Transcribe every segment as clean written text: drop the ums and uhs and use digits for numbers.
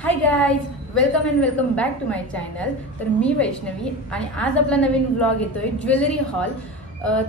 High guys, welcome back to my channel. तर मी वैष्णवी आणि आज आपला नवीन व्लॉग येतोय ज्वेलरी हॉल।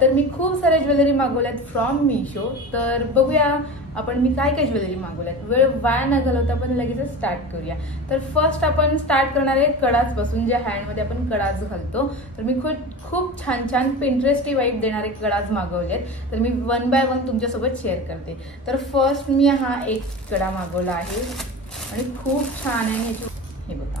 तर मी खूप सारे ज्वेलरी मागवल्यात फ्रॉम मीशो। तर बघूया आपण मी काय काय ज्वेलरी मागवल्यात। वेळ वाया न घालवता आपण लगेच स्टार्ट करूया। तर फर्स्ट आपण स्टार्ट करणार आहे कडाच पासून, जे हँडमध्ये आपण कडाच घालतो। तर मी खूप छान छान पिंटरेस्टी वाइब देणारे कडाच मागवलेत। तर मी वन बाय वन तुमच्यासोबत शेअर करते। तर फर्स्ट मी हा एक कडा मागवला आहे आणि खूप छान आहे ह्याची, हे बघा,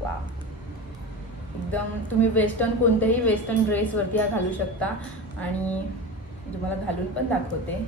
वा, एकदम तुम्ही वेस्टर्न कोणत्याही वेस्टर्न ड्रेसवरती हा घालू शकता। आणि तुम्हाला घालून पण दाखवते,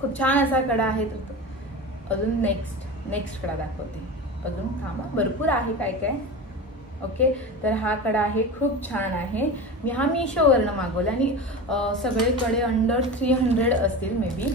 खूप छान असा कडा आहे। तर अजून नेक्स्ट कडा दाखवते। अजून थांबा, भरपूर आहे काय काय। ओके, तर हा कडा आहे, खूप छान आहे। मी हा मीशोवरनं मागवला आणि सगळे कडे अंडर 300 असतील मे बी।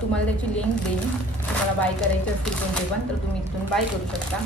तुम्हाला त्याची लिंक देईन, तुम्हाला बाय करायचे असतील कोणते पण तर तुम्ही तिथून बाय करू शकता।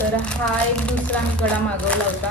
तर हा एक दुसरा मी कडा मागवला होता।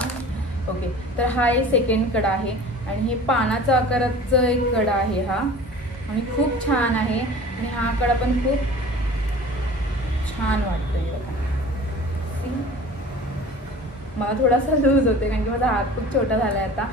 ओके, तर हा एक सेकंड कडा आहे आणि हे पानाचा आकाराचं एक कडा आहे हा, आणि खूप छान आहे। आणि हा कडा पण खूप छान वाटतोय बघा। मला थोडासा लूज होते कारण की माझा हात खूप छोटा झाला आहे आता।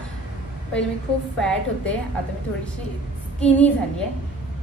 पहिले मी खूप फॅट होते, आता मी थोडीशी स्किनी झाली आहे,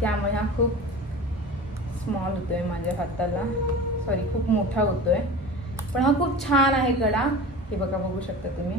त्यामुळे हा खूप स्मॉल होतोय माझ्या हाताला, सॉरी खूप मोठा होतोय। पण हा खूप छान आहे कडा, हे बघा, बघू शकता तुम्ही।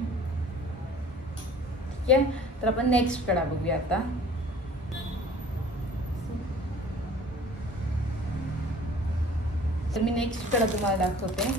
ठीक आहे, तर आपण नेक्स्ट कडा बघूया आता। तर मी नेक्स्ट कडा तुम्हाला दाखवते।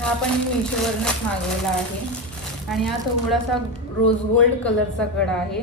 हा पण मीशोवरनंच मागवला आहे आणि हा थोडासा रोज गोल्ड कलरचा कडा आहे।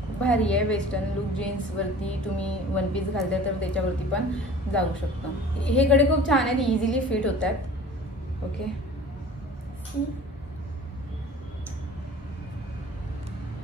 खूप भारी आहे, वेस्टर्न लुक जीन्सवरती तुम्ही वन पीस घालताय तर त्याच्यावरती पण जाऊ शकतो। हे कडे खूप छान आहेत, इझिली फिट होतात। ओके,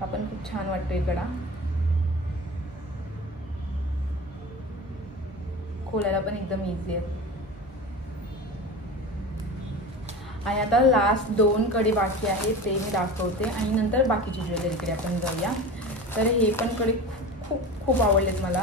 हा पण खूप छान वाटतोय कडा, खोलायला पण एकदम इझी आहे। आणि आता लास्ट दोन कडे बाकी आहेत, ते मी दाखवते आणि नंतर बाकीची ज्वेलरीकडे आपण जाऊया। तर हे पण कडे खूप आवडलेत मला।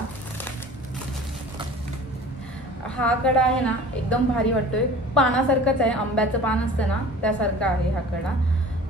हा कडा आहे ना, एकदम भारी वाटतोय, पानासारखाच आहे, आंब्याचं पान असतं ना त्यासारखा आहे हा कडा।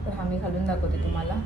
तर हा मी घालून दाखवते तुम्हाला।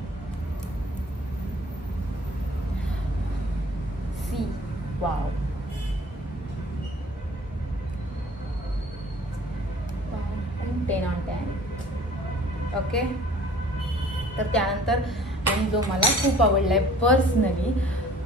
C, wow, 10 on 10। ओके, तर त्यानंतर आणि जो मला खूप आवडला आहे पर्सनली,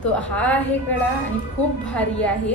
तो हा आहे कडा आणि खूप भारी आहे।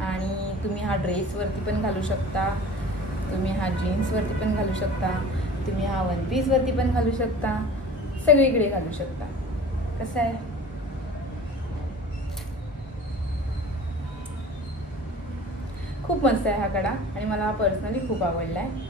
आणि तुम्ही हा ड्रेसवरती पण घालू शकता, तुम्ही हा जीन्सवरती पण घालू शकता, तुम्ही हा वन पीसवरती पण घालू शकता, सगळीकडे घालू शकता। कसं आहे, खूप मस्त आहे हा कडा आणि मला हा पर्सनली खूप आवडला आहे।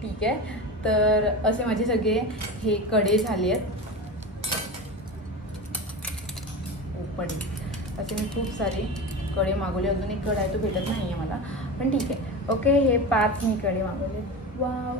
ठीक आहे, तर असे माझे सगळे हे कडे झाले आहेत। असे मी खूप सारे कडे मागवले, अजून एक कडा आहे तो भेटत नाही आहे मला, पण ठीक आहे। ओके, हे 5 मी कडे मागवले। वाव,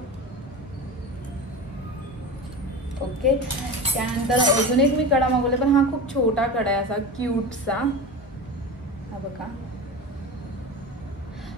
ओके, त्यानंतर अजून एक मी कडा मागवला, पण हा खूप छोटा कडा आहे, असा क्यूटसा, हा बघा।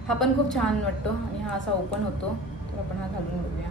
हा पण खूप छान वाटतो आणि हा असा ओपन होतो, तर आपण हा घालून बघूया।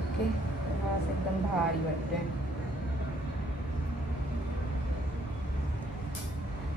ओके, हा असं एकदम भारी वाटतोय।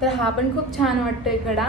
तर हा पण खूप छान वाटतोय कडा।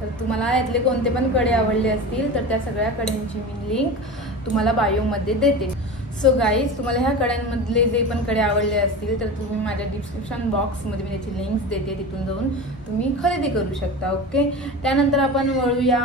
तर तुम्हाला यातले कोणते पण कडे आवडले असतील तर त्या सगळ्या कड्यांची मी लिंक तुम्हाला बायोमध्ये देते। सो गाईज, तुम्हाला ह्या कड्यांमधले जे पण कडे आवडले असतील तर तुम्ही माझ्या डिस्क्रिप्शन बॉक्समध्ये मी त्याची लिंक्स देते, तिथून जाऊन तुम्ही खरेदी करू शकता। ओके, त्यानंतर आपण वळूया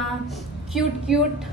क्यूट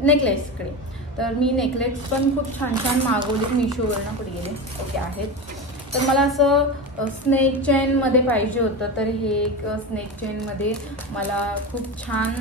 नेकलेसकडे। तर मी नेकलेस पण खूप छान छान मागवले मीशोवरनं, कुठे गेले, ओके आहेत। तर मला असं स्नेक चेनमध्ये पाहिजे होतं, तर हे एक स्नेक चेनमध्ये मला खूप छान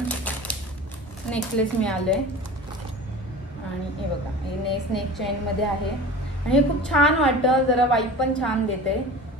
नेकलेस मिळालं आहे। आणि हे बघा, हे स्नेक चेनमध्ये आहे आणि हे खूप छान वाटतं, जरा वाईब पण छान देते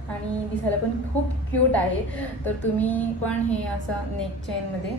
आणि दिसायला पण खूप क्यूट आहे। तर तुम्ही पण हे असं नेक चेनमध्ये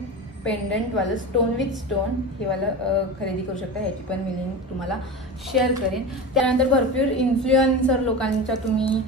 पेंडंटवालं स्टोन विथ स्टोन हे वालं खरेदी करू शकता. ह्याची पण मी लिंक तुम्हाला शेअर करेन. त्यानंतर भरपूर इन्फ्लुएन्सर लोकांच्या तुम्ही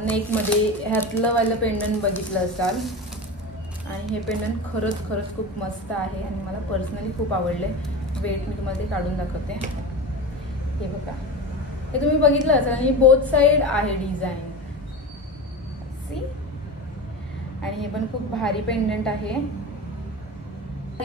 नेकमध्ये ह्यातलं वालं पेंडंट बघितलं असाल आणि हे पेंडंट खरंच खूप मस्त आहे आणि मला पर्सनली खूप आवडले. वेट मी तुम्हाला ते काढून दाखवते. हे बघा, हे तुम्ही बघितलं असाल आणि बोथ साईड आहे डिझाईन सी. आणि हे पण खूप भारी पेंडंट आहे.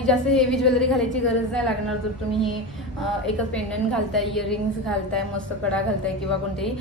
जास्त हेवी ज्वेलरी घालायची गरज नाही लागणार. जर तुम्ही हे एकच पेंडंट घालताय, इयरिंग्स घालताय, मस्त कडा घालताय किंवा कोणतेही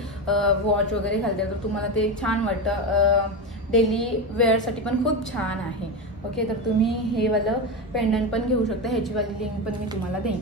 वॉच वगैरे घालताय तर तुम्हाला ते छान वाटतं. डेली वेअरसाठी पण खूप छान आहे. ओके, तर तुम्ही हे वालं पेंडंट पण घेऊ शकता. ह्याची वाली लिंक पण मी तुम्हाला देईन.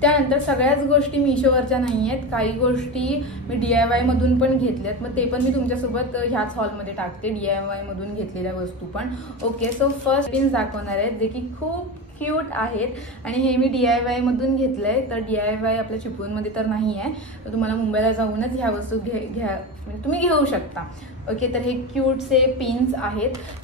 त्यानंतर सगळ्याच गोष्टी मिशोवरच्या नाही आहेत. काही गोष्टी मी DIY मधून पण घेतल्यात. मग ते पण मी तुमच्यासोबत ह्याच हॉलमध्ये टाकते, DIY मधून घेतलेल्या वस्तू पण. ओके, सो फर्स्ट पिन्स दाखवणार आहेत जे की खूप क्यूट आहेत आणि हे मी DIY मधून घेतलंय. तर DIY आपल्या चिपळूणमध्ये तर नाही आहे, तर तुम्हाला मुंबईला जाऊनच ह्या वस्तू म्हणजे तुम्ही घेऊ शकता. ओके, तर हे क्यूटसे पिन्स आहेत.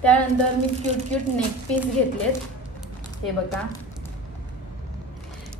त्यानंतर मी क्यूट नेक पीस घेतलेत. हे बघा,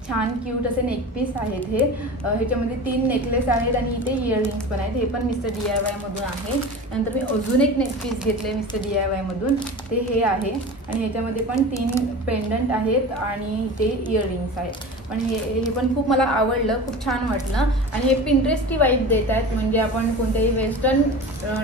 छान क्यूट असे नेक पीस आहेत. हे ह्याच्यामध्ये 3 नेकलेस आहेत आणि इथे इयरिंग्स पण आहेत. हे पण मिस्टर DIY मधून आहे. नंतर मी अजून एक नेक पीस घेतले मिस्टर DIY मधून, ते हे आहे आणि ह्याच्यामध्ये पण 3 पेंडंट आहेत आणि इथे इयरिंग्स आहेत. पण हे पण खूप मला आवडलं, खूप छान वाटलं. आणि हे पिंटरेस्टी वाईब देत आहेत, म्हणजे आपण कोणत्याही वेस्टर्न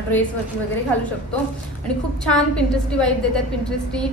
ड्रेसवरती वगैरे घालू शकतो आणि खूप छान पिंटरेस्टी वाईब देत आहेत. पिंटरेस्टी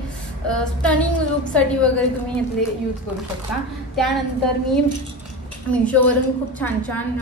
स्टनिंग लुकसाठी वगैरे तुम्ही ह्यातले यूज करू शकता. त्यानंतर मी मिशोवरून खूप छान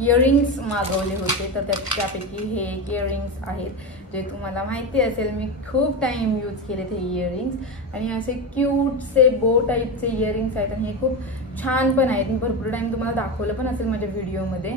इयरिंग्स मागवले होते. तर त्यापैकी हे इयरिंग्स आहेत जे तुम्हाला माहिती असेल. मी खूप टाईम यूज केले ते इयरिंग्स आणि असे क्यूटसे बो टाईपचे इयरिंग्स आहेत आणि हे खूप छान पण आहेत. मी भरपूर टाईम तुम्हाला दाखवलं पण असेल माझ्या व्हिडिओमध्ये.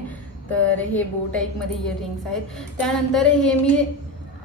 तर हे बो टाईपमध्ये इयरिंग्स आहेत. त्यानंतर हे मी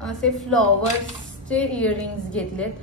असे फ्लॉवर्सचे इयरिंग्स घेतलेत.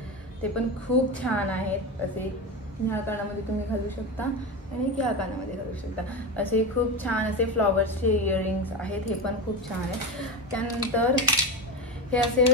ते पण खूप छान आहेत. असे ह्या कानामध्ये तुम्ही घालू शकता आणि ह्या कानामध्ये घालू शकता. असे खूप छान असे फ्लॉवर्सचे इयरिंग्स आहेत. हे पण खूप छान आहेत. त्यानंतर हे असे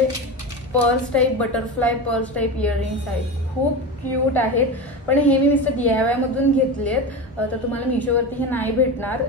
purse type, butterfly purse type earrings आहेत. खूप क्यूट आहेत. पण हे मी मिस्टर DIY मधून घेतलेत. तर तुम्हाला मिशोवरती हे नाही भेटणार.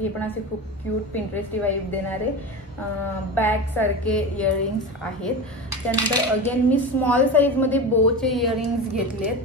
हे पण असे खूप क्यूट पिंटरेस्टी वाईब देणारे बॅग सारखे इयरिंग्स आहेत. त्यानंतर अगेन मी स्मॉल साईजमध्ये बोचे इयरिंग्स घेतलेत.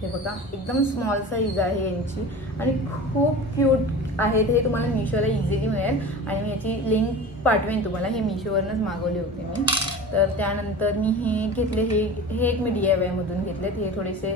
हे बघा, एकदम स्मॉल साईज आहे यांची आणि खूप क्यूट आहेत. हे तुम्हाला मिशोला इझिली मिळेल आणि मी याची लिंक पाठवेन तुम्हाला. हे मिशोवरूनच मागवले होते मी. तर त्यानंतर मी हे घेतले. हे एक मी DIY मधून घेतलेत. हे थोडेसे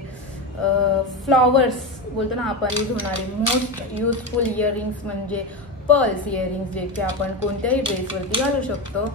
फ्लॉवर्स बोलतो ना आपण, यूज होणारे मोस्ट युजफुल इयरिंग्स म्हणजे पर्ल्स इयरिंग्स जे की आपण कोणत्याही ड्रेसवरती घालू शकतो.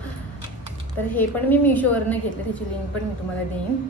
तर हे पण मी मिशोवरनं घेतले. त्याची लिंक पण मी तुम्हाला देईन.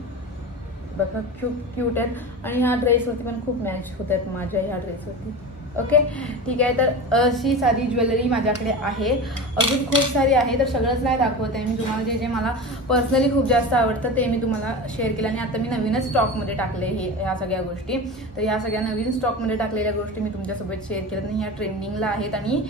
बघा, क्यूट आहेत आणि ह्या ड्रेसवरती पण खूप मॅच होत आहेत माझ्या ह्या ड्रेसवरती. ओके, ठीक आहे. तर अशी सारी ज्वेलरी माझ्याकडे आहे. अजून खूप सारी आहे, तर सगळंच नाही दाखवत आहे मी तुम्हाला. जे मला पर्सनली खूप जास्त आवडतं ते मी तुम्हाला शेअर केलं आणि आता मी नवीनच स्टॉकमध्ये टाकले ह्या सगळ्या गोष्टी. तर ह्या सगळ्या नवीन स्टॉकमध्ये टाकलेल्या गोष्टी मी तुमच्यासोबत शेअर केल्या आणि ह्या ट्रेंडिंगला आहेत आणि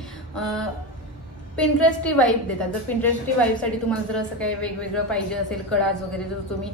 पिंटरेस्टी वाईब देतात. तर पिंटरेस्टी वाईबसाठी तुम्हाला जर असं काही वेगवेगळं पाहिजे असेल, कडाज वगैरे, तर तुम्ही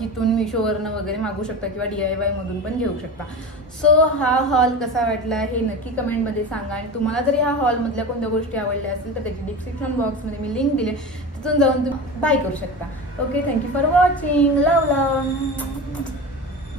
हिथून मिशोवरनं वगैरे मागू शकता किंवा DIY मधून पण घेऊ शकता. सो हा हॉल कसा वाटला हे नक्की कमेंटमध्ये सांगा. आणि तुम्हाला जर ह्या हॉलमधल्या कोणत्या गोष्टी आवडल्या असतील तर त्याची डिस्क्रिप्शन बॉक्समध्ये मी लिंक दिले, तिथून जाऊन तुम्ही बाय करू शकता. Okay, thank you for watching. Love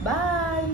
bye.